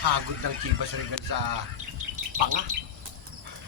hagod ng Chivas Regal sa panga.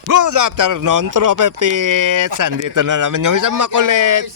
Good afternoon, Trope Pits. Andito na naman yung isang makulit.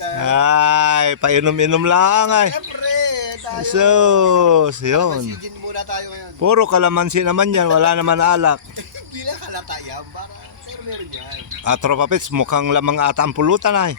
Ay, painom-inom lang ay. Siyempre, tayo. Sus, yun. Masigin muna tayo ngayon. Puro kalamansi naman yan, wala naman alak. Hindi lang halata yan, para pero meron yan. Tropa Pits, mukhang lamang ata ang pulutan ay.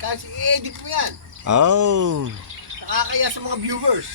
Kasi i-edit mo yan. Oh, Nakakaya sa mga viewers.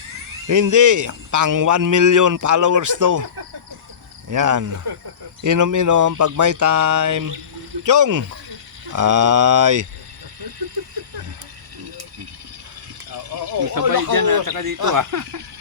hindi. Pang 1 million followers to. Yan. Inom-inom pag may time. Chong! Ay. May sabay dyan at saka dito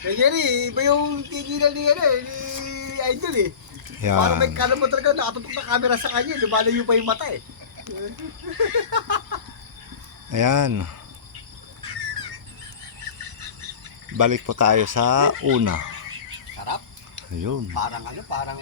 Kaya yan iba yung tigilan ni Idol Parang may Yan. kanan mo talaga nakatutok na camera sa kanya, lumalayo pa yung mata Ayan. Balik po tayo sa una. Sarap. Ayun. Parang parang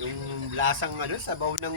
yung lasang sabaw ng